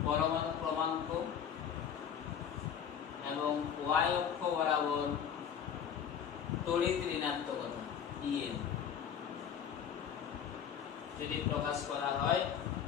পরমাণু ক্রমাঙ্ক এবং y অক্ষ বরাবর তড়িৎ ঋণাত্মকতা En যদি প্রকাশ করা হয়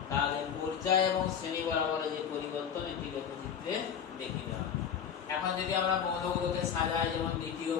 তাহলে পর্যায় এবং শ্রেণী বরাবর যে পরিবর্তন এটি লেখচিত্রে দেখিয়ে দেওয়া। এখন যদি আমরা মৌলগুলোকে সাজাই, যেমন দ্বিতীয়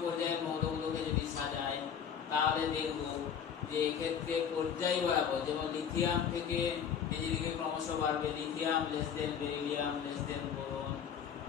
পর্যায়ের মৌলগুলোকে যদি সাজাই তাহলে দেখব যে এক্ষেত্রে পর্যায় বরাবর যেমন লিথিয়াম থেকে এদিকে ক্রমশ বাড়বে, lithium less than beryllium less than boron,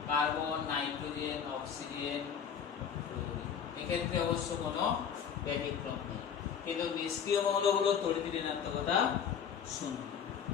carbon, nitrogen, oxygen, এক্ষেত্রে অবশ্য কোনো ব্যতিক্রম নেই। কিন্তু নিষ্ক্রিয় মৌলগুলো তড়িৎ ঋণাত্মকতা 0।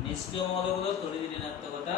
নিষ্ক্রিয় মৌলগুলো তড়িৎ ঋণাত্মকতা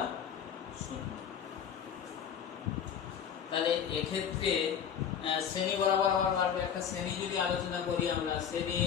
0। তাহলে এক্ষেত্রে শ্রেণী বরাবর আবার বাড়বে। একটা শ্রেণী যদি আলোচনা করি আমরা, শ্রেণী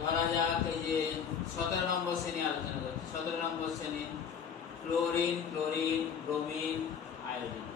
ধরা যাক এই যে 17 নম্বর শ্রেণী আলোচনা করছি। 17 নম্বর শ্রেণী ক্লোরিন, ব্রোমিন, আয়োডিন,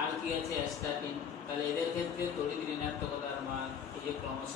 আর কি আছে অ্যাস্টাটিন। তাহলে এদের ক্ষেত্রে তড়িৎ ঋণাত্মকতার মান এই যে ক্রমশ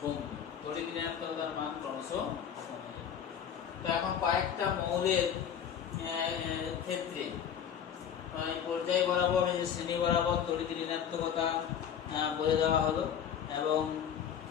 কমবে, তড়িৎ ঋণাত্মকতার মান ক্রমশ কমে যাবে। তো এখন কয়েকটা মৌলের ক্ষেত্রে পর্যায় বরাবর শ্রেণী বরাবর তড়িৎ ঋণাত্মকতা বলে দেওয়া হলো এবং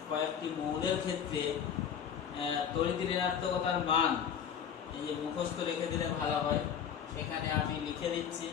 কয়েকটি মৌলের ক্ষেত্রে তড়িৎ ঋণাত্মকতার মান এই যে মুখস্থ রেখে দিলে ভালো হয়। এখানে আমি লিখে দিচ্ছি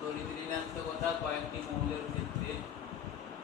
তড়িৎ ঋণাত্মকতা কয়েকটি মৌলের ক্ষেত্রে,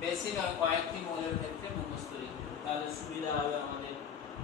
বেশি নয় কয়েকটি মৌলের ক্ষেত্রে মুখস্থ লিখতে তাহলে সুবিধা হবে আমাদের।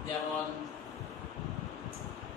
যেমন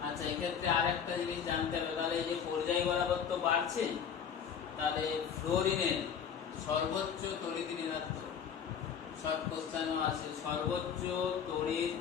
আচ্ছা এক্ষেত্রে আরেকটা জিনিস জানতে হবে, তাহলে এই যে পর্যায় বরাবর তো বাড়ছে, তাহলে ফ্লোরিনের সর্বোচ্চ তড়িৎ ঋণাত্মক শর্ট কোশ্চেনও আছে, সর্বোচ্চ তড়িৎ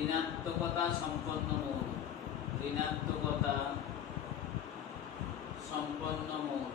ঋণাত্মকতা সম্পন্ন মৌল, ঋণাত্মকতা সম্পন্ন মৌল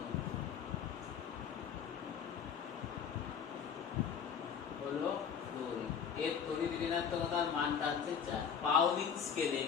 হলো ফ্লোরিন। এর তড়িৎ ঋণাত্মকতার মানটা হচ্ছে 4। পাউলিং স্কেলে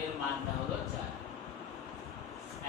এর মানটা হলো 4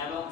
এবং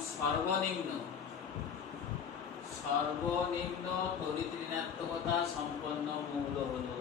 সর্বনিম্ন তড়িৎ ঋণাত্মকতা সম্পন্ন মৌল হলো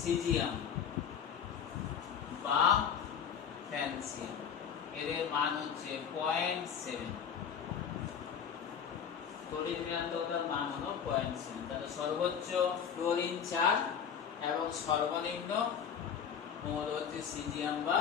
সিজিয়াম বা ফ্রান্সিয়াম। এর মান হচ্ছে 0.7। তড়িৎ ঋণাত্মকতার মান হলো 0.7। তাহলে সর্বোচ্চ ফ্লোরিন 4 এবং সর্বনিম্ন মৌল হচ্ছে সিজিয়াম বা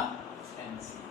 ফ্রান্সিয়াম।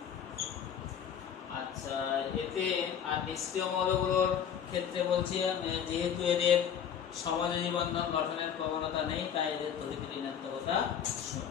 আচ্ছা এতে আর নিষ্ক্রিয় মৌলগুলোর ক্ষেত্রে বলছি যেহেতু এদের সমযোজী বন্ধন গঠনের প্রবণতা নেই তাই এদের তড়িৎ ঋণাত্মকতা 0।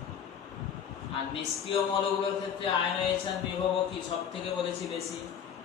আর নিষ্ক্রিয় মৌলগুলোর ক্ষেত্রে আয়নাইজেশন বিভব কি সবথেকে বলেছি বেশি।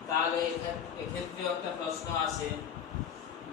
তাহলে এক্ষেত্রে একটা প্রশ্ন আসে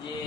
যে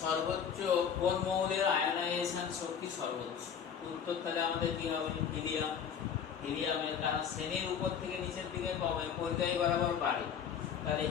সর্বোচ্চ কোন মৌলের আয়নাইজেশন শক্তি সর্বোচ্চ। উত্তর তাহলে আমাদের কি হবে, হিলিয়াম। হিলিয়ামের, কারণ শ্রেণীর উপর থেকে নিচের দিকে কমে, পর্যায় বরাবর বাড়ে, তাহলে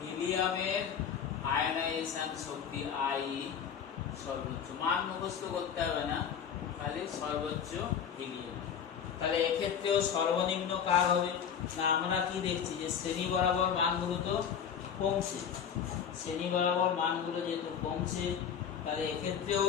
হিলিয়ামের আয়নাইজেশন শক্তি আই সর্বোচ্চ। মান মুখস্থ করতে হবে না, খালি সর্বোচ্চ হিলিয়াম। তাহলে এক্ষেত্রেও সর্বনিম্ন কার হবে না, আমরা কি দেখছি যে শ্রেণী বরাবর মানগুলো তো কমছে, শ্রেণী বরাবর মানগুলো যেহেতু কমছে তাহলে এক্ষেত্রেও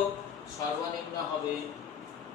সর্বনিম্ন হবে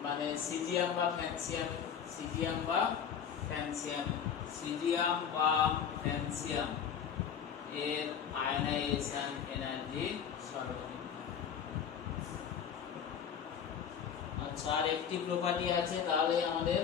মানে সিজিয়াম বা ফ্রান্সিয়াম। এর আয়নাইজেশন এনার্জি সর্বনিম্ন। আচ্ছা আর একটি প্রপার্টি আছে, তাহলে আমাদের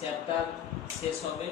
চ্যাপ্টার শেষ হবে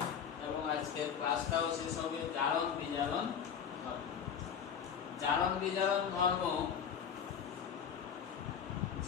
এবং আজকের ক্লাসটাও শেষ হবে। জারণ বিজারণ ধর্ম। জারণ বিজারণ ধর্ম,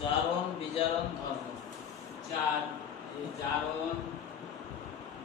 জারণ বিজারণ ধর্ম, জারণ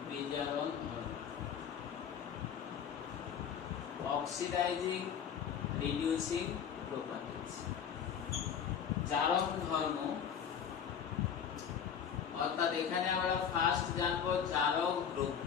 বিজারণ ধর্ম। Oxidising reducing properties. জারণ ধর্ম অর্থাৎ এখানে আমরা ফার্স্ট জানবো জারক দ্রব্য,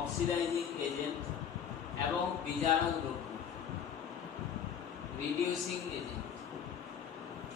অক্সিডাইজিং এজেন্ট, এবং বিজারক দ্রব্য, রিডিউসিং এজেন্ট।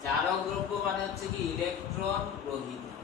জারক দ্রব্য মানে হচ্ছে কি ইলেকট্রন গ্রহীতা,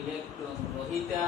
ইলেকট্রন গ্রহীতা।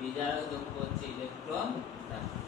বিজারক দ্রব্য হচ্ছে ইলেকট্রন দাতা।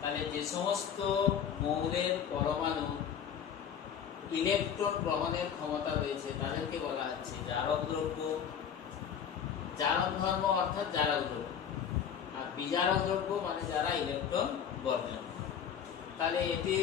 তাহলে যে সমস্ত মৌলের পরমাণু ইলেকট্রন গ্রহণের ক্ষমতা রয়েছে তাদেরকে বলা হচ্ছে জারক দ্রব্য। জারণ ধর্ম অর্থাৎ জারক দ্রব্য, আর বিজারক দ্রব্য মানে যারা ইলেকট্রন বর্জন। তাহলে এটি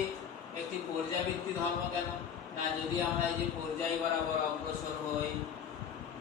একটি পর্যায়বৃত্তি ধর্ম। কেন না, যদি আমরা এই যে পর্যায় বরাবর অগ্রসর হই,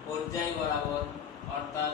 পর্যায় বরাবর অর্থাৎ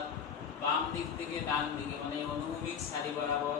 বাম দিক থেকে ডান দিকে মানে অনুভূমিক সারি বরাবর,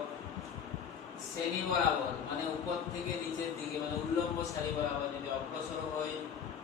শ্রেণী বরাবর মানে উপর থেকে নিচের দিকে মানে উল্লম্ব সারি বরাবর যদি অগ্রসর হই,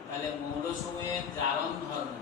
তাহলে মৌলসমূহের জারণ ধর্ম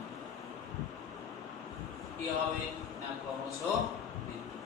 কি হবে না ক্রমশ বৃদ্ধি।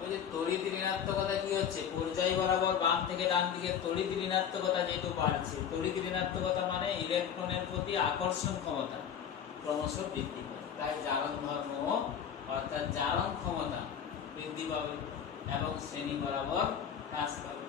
ওই যে তড়িৎ ঋণাত্মকতা কি হচ্ছে, পর্যায় বরাবর বাম থেকে ডান দিকে তড়িৎ ঋণাত্মকতা যেহেতু বাড়ছে, তড়িৎ ঋণাত্মকতা মানে ইলেকট্রনের প্রতি আকর্ষণ ক্ষমতা ক্রমশ বৃদ্ধি পায়। তাই জারণ ধর্ম অর্থাৎ জারণ ক্ষমতা বৃদ্ধি পাবে এবং শ্রেণী বরাবর হ্রাস পাবে।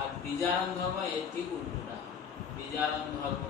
আর বিজারণ ধর্ম এর ঠিক উল্টোটা, বিজারণ ধর্ম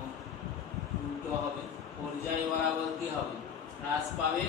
উল্টো হবে, পর্যায় বরাবর কি হবে হ্রাস পাবে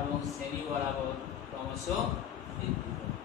এবং শ্রেণী বরাবর ক্রমশ বৃদ্ধি পাবে।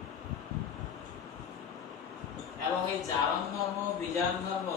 এবং এই জারণ ধর্ম বিজারণ ধর্ম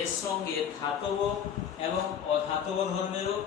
এর সঙ্গে ধাতব এবং অধাতব ধর্মেরও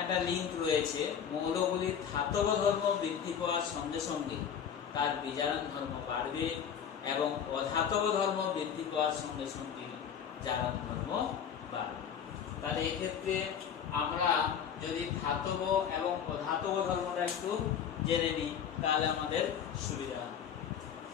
একটা লিঙ্ক রয়েছে। মৌলগুলির ধাতব ধর্ম বৃদ্ধি পাওয়ার সঙ্গে সঙ্গে তার বিজারণ ধর্ম বাড়বে এবং অধাতব ধর্ম বৃদ্ধি পাওয়ার সঙ্গে সঙ্গে জারণ ধর্ম বাড়বে। তাহলে এক্ষেত্রে আমরা যদি ধাতব এবং অধাতব ধর্মটা একটু জেনে নিই তাহলে আমাদের সুবিধা।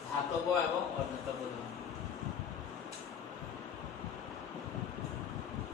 ধাতব এবং অধাতব ধর্ম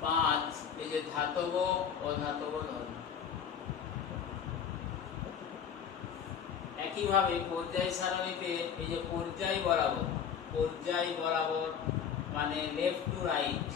5, এই যে ধাতব অধাতব ধর্ম। একইভাবে পর্যায় সারণীতে এই যে পর্যায় বরাবর মানে লেফট টু রাইট,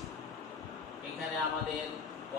এখানে আমাদের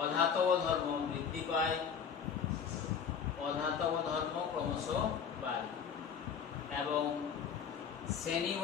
অধাতব ধর্ম বৃদ্ধি পায়, অধাতব ধর্ম ক্রমশ বাড়ে। এবং শ্রেণী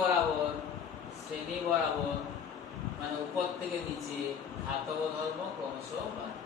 বরাবর মানে উপর থেকে নিচে ধাতব ধর্ম ক্রমশ বাড়ে,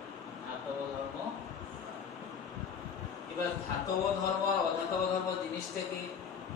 ধাতব ধর্ম। এবার ধাতব ধর্ম আর অধাতব ধর্ম জিনিসটা কি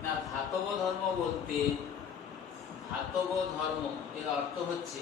না, ধাতব ধর্ম বলতে ধাতব ধর্ম এর অর্থ হচ্ছে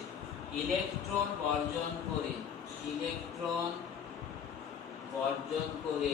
ইলেকট্রন বর্জন করে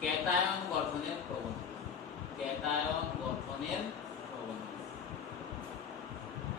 ক্যাটায়ন গঠনের প্রবণতা,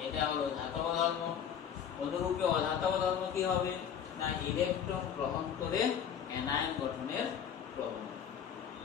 এটা হলো ধাতব ধর্ম। অনুরূপে অধাতব ধর্ম কি হবে না, ইলেকট্রন গ্রহণ করে অ্যানায়ন গঠনের প্রবণতা।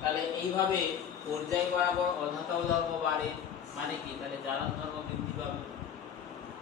তাহলে এইভাবে পর্যায় বরাবর অধাতব ধর্ম বাড়ে মানে কি, তাহলে জারণ ধর্ম বৃদ্ধি পাবে।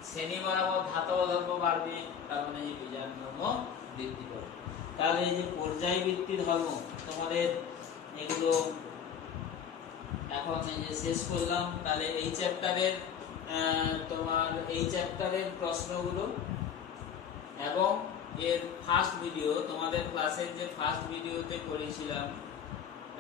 শ্রেণী বরাবর ধাতব ধর্ম বাড়বে, তার মানে এই বিজারণ ধর্ম বৃদ্ধি পাবে। তাহলে এই যে পর্যায়বৃত্তি ধর্ম তোমাদের এগুলো এখন এই যে শেষ করলাম। তাহলে এই চ্যাপ্টারের প্রশ্নগুলো এবং এর ফার্স্ট ভিডিও, তোমাদের ক্লাসের যে ফার্স্ট ভিডিওতে করেছিলাম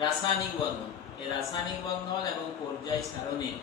রাসায়নিক বন্ধন, এই রাসায়নিক বন্ধন এবং পর্যায় সারণীর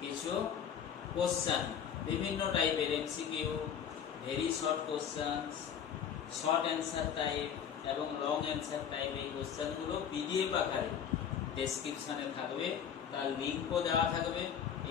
কিছু কোশ্চেন, বিভিন্ন টাইপের MCQ, very short questions, short answer type এবং লং অ্যান্সার টাইপ, এই কোশ্চেনগুলো পিডিএফ আকারে ডেসক্রিপশনে থাকবে, তার লিঙ্কও দেওয়া থাকবে।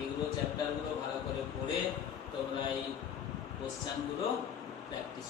এগুলো চ্যাপ্টারগুলো ভালো করে পড়ে তোমরা এই কোশ্চেনগুলো প্র্যাকটিস